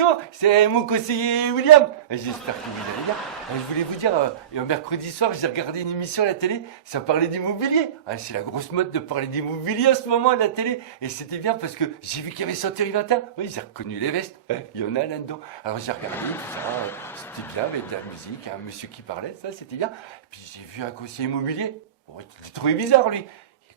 bonjour, c'est mon conseiller William. J'espère que vous allez bien. Je voulais vous dire, mercredi soir, j'ai regardé une émission à la télé, ça parlait d'immobilier. C'est la grosse mode de parler d'immobilier en ce moment à la télé. Et c'était bien parce que j'ai vu qu'il y avait Century 21. Oui, j'ai reconnu les vestes. Il y en a là-dedans. Alors j'ai regardé tout ça, c'était bien, avec de la musique, un monsieur qui parlait, ça c'était bien. Et puis j'ai vu un conseiller immobilier. Bon, j'ai trouvé bizarre lui. Il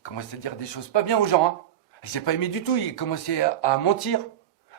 commençait à dire des choses pas bien aux gens. Hein. J'ai pas aimé du tout, il commençait à mentir.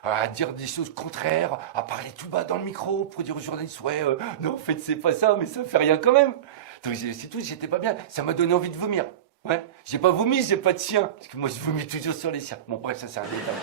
À dire des choses contraires, à parler tout bas dans le micro pour dire aux journalistes ouais non en fait c'est pas ça mais ça fait rien quand même. Donc c'est tout, j'étais pas bien, ça m'a donné envie de vomir. Ouais, j'ai pas vomi, j'ai pas de chien parce que moi je vomis toujours sur les siens. Bon bref ça c'est un détail.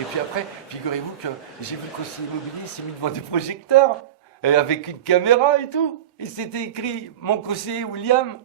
Et puis après figurez-vous que j'ai vu le conseiller immobilier s'est mis devant des projecteurs avec une caméra et tout et c'était écrit mon conseiller William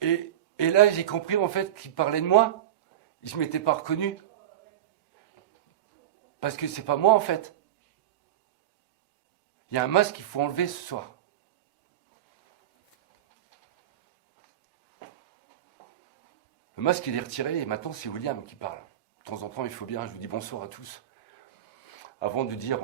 et là j'ai compris en fait qu'il parlait de moi. Je m'étais pas reconnu. Parce que c'est pas moi en fait. Il y a un masque qu'il faut enlever ce soir. Le masque il est retiré et maintenant c'est William qui parle. De temps en temps il faut bien, je vous dis bonsoir à tous. Avant de dire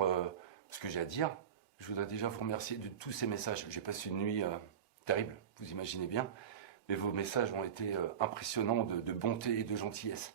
ce que j'ai à dire, je voudrais déjà vous remercier de tous ces messages. J'ai passé une nuit terrible, vous imaginez bien. Mais vos messages ont été impressionnants de bonté et de gentillesse.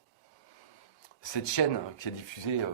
Cette chaîne qui a diffusé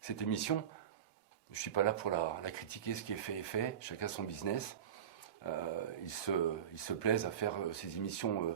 cette émission, je ne suis pas là pour la critiquer, ce qui est fait est fait, chacun son business. Ils se plaisent à faire ces émissions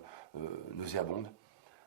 nauséabondes,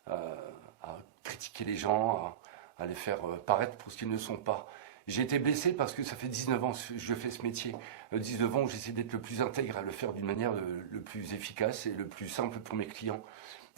à critiquer les gens, à les faire paraître pour ce qu'ils ne sont pas. J'ai été blessé parce que ça fait 19 ans que je fais ce métier. 19 ans où j'essaie d'être le plus intègre, à le faire d'une manière le plus efficace et le plus simple pour mes clients.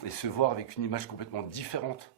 Et se voir avec une image complètement différente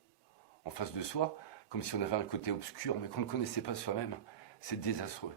en face de soi, comme si on avait un côté obscur, mais qu'on ne connaissait pas soi-même. C'est désastreux.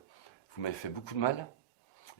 Vous m'avez fait beaucoup de mal,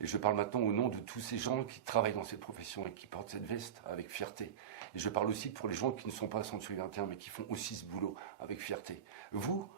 et je parle maintenant au nom de tous ces gens qui travaillent dans cette profession et qui portent cette veste avec fierté. Et je parle aussi pour les gens qui ne sont pas à Century 21, mais qui font aussi ce boulot avec fierté. Vous,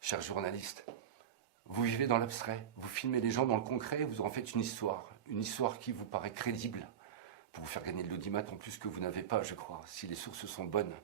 chers journalistes, vous vivez dans l'abstrait, vous filmez les gens dans le concret, vous en faites une histoire qui vous paraît crédible, pour vous faire gagner de l'audimat en plus que vous n'avez pas, je crois, si les sources sont bonnes.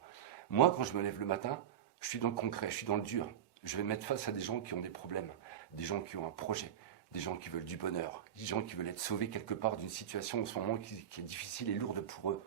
Moi, quand je me lève le matin, je suis dans le concret, je suis dans le dur. Je vais me mettre face à des gens qui ont des problèmes, des gens qui ont un projet, des gens qui veulent du bonheur, des gens qui veulent être sauvés quelque part d'une situation en ce moment qui est difficile et lourde pour eux.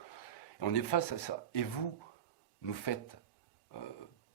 Et on est face à ça. Et vous nous faites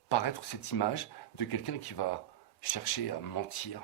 paraître cette image de quelqu'un qui va chercher à mentir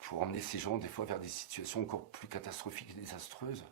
pour emmener ces gens des fois vers des situations encore plus catastrophiques et désastreuses.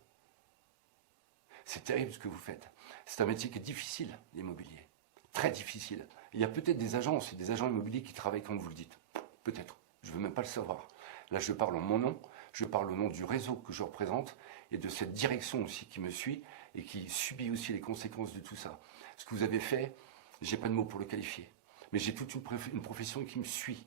C'est terrible ce que vous faites. C'est un métier qui est difficile, l'immobilier. Très difficile. Il y a peut-être des agences et des agents immobiliers qui travaillent comme vous le dites. Peut-être. Je ne veux même pas le savoir. Là, je parle en mon nom. Je parle au nom du réseau que je représente et de cette direction aussi qui me suit et qui subit aussi les conséquences de tout ça. Ce que vous avez fait, j'ai pas de mots pour le qualifier. Mais j'ai toute une profession qui me suit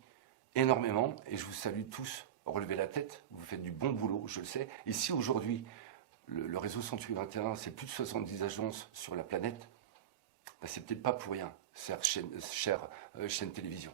énormément et je vous salue tous. Relevez la tête, vous faites du bon boulot, je le sais. Et si aujourd'hui, le réseau Century 21, c'est plus de 70 agences sur la planète, ben c'est peut-être pas pour rien, chère chaîne télévision.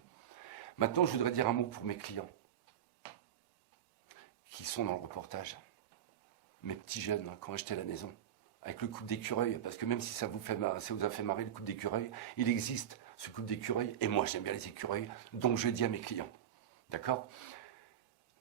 Maintenant, je voudrais dire un mot pour mes clients qui sont dans le reportage. Mes petits jeunes, qui ont acheté la maison, avec le couple d'écureuil, parce que même si ça vous a fait marrer le couple d'écureuil, il existe ce couple d'écureuil, et moi j'aime bien les écureuils, donc je dis à mes clients, d'accord,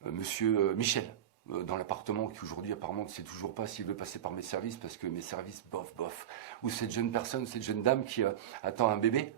Monsieur Michel, dans l'appartement qui aujourd'hui apparemment ne sait toujours pas s'il veut passer par mes services, parce que mes services, bof, ou cette jeune personne, cette jeune dame qui attend un bébé,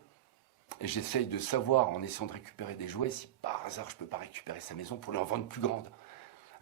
et j'essaye de savoir, en essayant de récupérer des jouets, si par hasard je ne peux pas récupérer sa maison pour lui en vendre plus grande.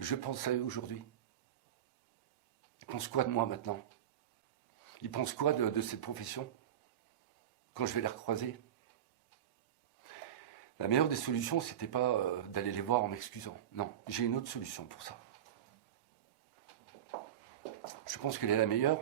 Je pense à eux aujourd'hui. Ils pensent quoi de moi maintenant? Ils pensent quoi de cette profession quand je vais les recroiser? La meilleure des solutions, c'était pas d'aller les voir en m'excusant. Non, j'ai une autre solution pour ça. Je pense qu'elle est la meilleure,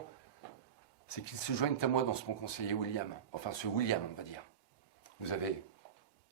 c'est qu'ils se joignent à moi dans ce mon conseiller William. Enfin, ce William, on va dire. Vous avez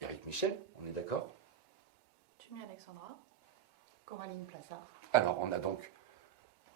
Éric Michel, on est d'accord? Tumi Alexandra, Coraline Plassard. Alors, on a donc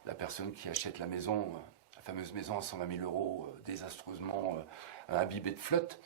la personne qui achète la maison, la fameuse maison à 120 000 euros, désastreusement imbibée de flotte.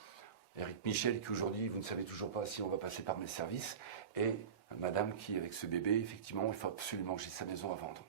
Éric Michel, qui aujourd'hui, vous ne savez toujours pas si on va passer par mes services. Et madame qui, avec ce bébé, effectivement, il faut absolument que j'ai sa maison à vendre.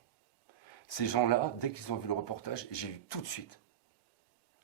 Ces gens-là, dès qu'ils ont vu le reportage, j'ai eu tout de suite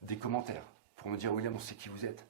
des commentaires pour me dire « William, on sait qui vous êtes.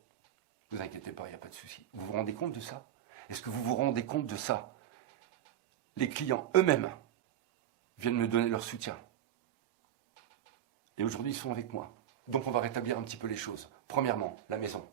Ne vous inquiétez pas, il n'y a pas de souci. » Vous vous rendez compte de ça? Est-ce que vous vous rendez compte de ça? les clients eux-mêmes viennent me donner leur soutien. Et aujourd'hui, ils sont avec moi. Donc on va rétablir un petit peu les choses. Premièrement, la maison.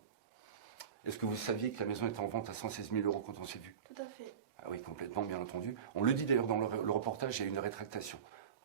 Est-ce que vous saviez que la maison était en vente à 116 000 € quand on s'est vu? Tout à fait. Ah oui, complètement, bien entendu. On le dit d'ailleurs dans le reportage, il y a une rétractation.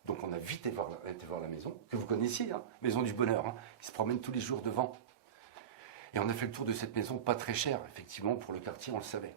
Donc on a vite été voir la maison, que vous connaissiez, hein, Maison du Bonheur. Hein. Ils se promènent tous les jours devant. Et on a fait le tour de cette maison, pas très cher, effectivement, pour le quartier, on le savait.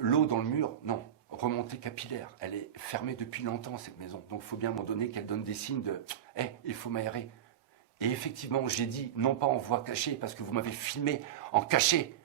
L'eau dans le mur, non. Remontée capillaire. Elle est fermée depuis longtemps, cette maison. Donc il faut bien à un moment donné qu'elle donne des signes de « Hé, il faut m'aérer ». Et effectivement, j'ai dit, non pas en voie cachée, parce que vous m'avez filmé en caché,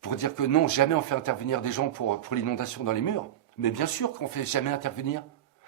pour dire que non, jamais on fait intervenir des gens pour l'inondation dans les murs. Mais bien sûr qu'on ne fait jamais intervenir.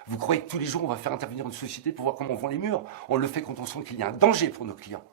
Vous croyez que tous les jours, on va faire intervenir une société pour voir comment on vend les murs? On le fait quand on sent qu'il y a un danger pour nos clients.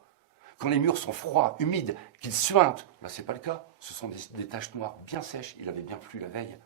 Quand les murs sont froids, humides, qu'ils suintent. Là, ce n'est pas le cas. Ce sont des taches noires bien sèches. Il avait bien plu la veille.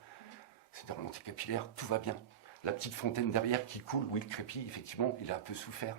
C'est des remontées capillaires, tout va bien. La petite fontaine derrière qui coule, où il crépit, effectivement, il a un peu souffert.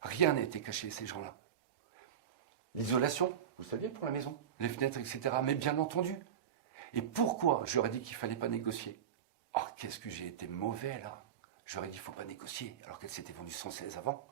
Rien n'a été caché, ces gens-là. L'isolation, vous saviez, pour la maison, les fenêtres, etc. Mais bien entendu. Et pourquoi j'aurais dit qu'il ne fallait pas négocier? Oh, qu'est-ce que j'ai été mauvais, là. J'aurais dit qu'il ne faut pas négocier, alors qu'elle s'était vendue 116 avant.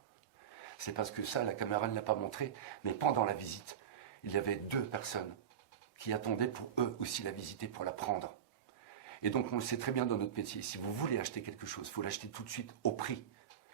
C'est parce que ça, la caméra ne l'a pas montré, mais pendant la visite, il y avait 2 personnes qui attendaient pour eux aussi la visiter, pour la prendre. Et donc, on le sait très bien dans notre métier, si vous voulez acheter quelque chose, il faut l'acheter tout de suite au prix.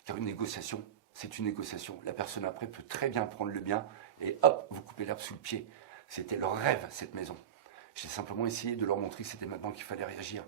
Car une négociation, c'est une négociation. La personne après peut très bien prendre le bien et hop, vous coupez l'herbe sous le pied. C'était leur rêve, cette maison. J'ai simplement essayé de leur montrer que c'était maintenant qu'il fallait réagir.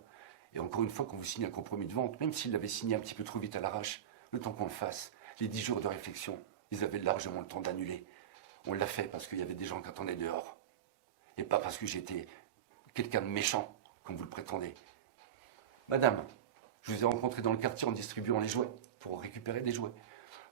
Et encore une fois, quand vous signez un compromis de vente, même s'ils l'avaient signé un petit peu trop vite à l'arrache, le temps qu'on le fasse, les 10 jours de réflexion, ils avaient largement le temps d'annuler. On l'a fait parce qu'il y avait des gens qui attendaient dehors. Et pas parce que j'étais quelqu'un de méchant, comme vous le prétendez. Madame, je vous ai rencontré dans le quartier en distribuant les jouets, pour récupérer des jouets.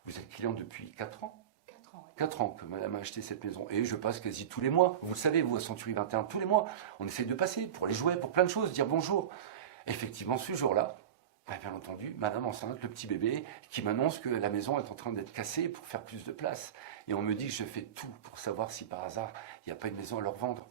Vous êtes client depuis 4 ans? 4 ans, oui. 4 ans que madame a acheté cette maison. Et je passe quasi tous les mois. Vous le savez, vous, à Century 21, tous les mois. On essaye de passer pour les jouets, pour plein de choses, dire bonjour. Effectivement, ce jour-là, bien entendu, madame enceinte, le petit bébé, qui m'annonce que la maison est en train d'être cassée pour faire plus de place. Et on me dit que je fais tout pour savoir si par hasard, il n'y a pas une maison à leur vendre.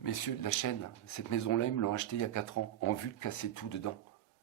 Messieurs de la chaîne, cette maison-là, ils me l'ont achetée il y a 4 ans, en vue de casser tout dedans,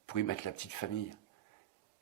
pour y mettre la petite famille.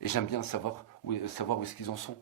Et j'aime bien savoir où est-ce qu'ils en sont.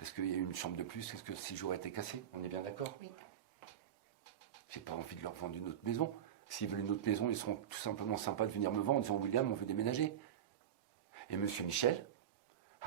Est-ce qu'il y a eu une chambre de plus? Est-ce que le séjour a été cassé? On est bien d'accord? Oui. J'ai pas envie de leur vendre une autre maison. S'ils veulent une autre maison, ils seront tout simplement sympas de venir me vendre en disant « William, on veut déménager ». Et monsieur Michel,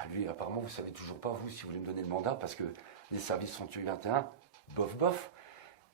lui, apparemment, vous ne savez toujours pas, vous, si vous voulez me donner le mandat, parce que les services sont tués 21, bof, bof.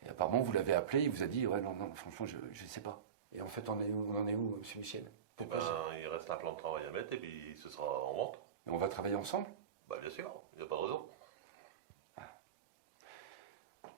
Et apparemment, vous l'avez appelé, il vous a dit « Ouais, non, franchement, je ne sais pas ». Et en fait, on en est où, monsieur Michel? Il reste un plan de travail à mettre et puis ce sera en vente. Et on va travailler ensemble? Bien sûr, il n'y a pas de raison.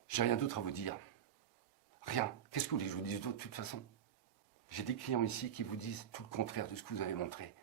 J'ai rien d'autre à vous dire. Rien. Qu'est-ce que vous voulez que je vous dise d'autre de toute façon? J'ai des clients ici qui vous disent tout le contraire de ce que vous avez montré.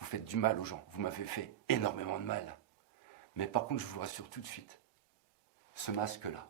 Vous faites du mal aux gens. Vous m'avez fait énormément de mal. Mais par contre, je vous rassure tout de suite, ce masque-là,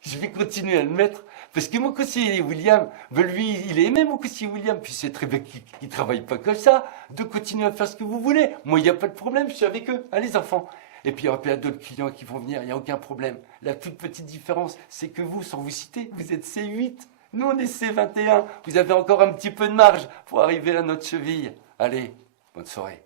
je vais continuer à le mettre, parce que mon conseiller William, lui, il est aimé mon conseiller William, puis c'est très bien qu'il ne travaille pas comme ça, de continuer à faire ce que vous voulez. Moi, il n'y a pas de problème, je suis avec eux. Allez, les enfants. Et puis, il y aura plein d'autres clients qui vont venir, il n'y a aucun problème. La toute petite différence, c'est que vous, sans vous citer, vous êtes C8. Nous, on est C21. Vous avez encore un petit peu de marge pour arriver à notre cheville. Allez, bonne soirée.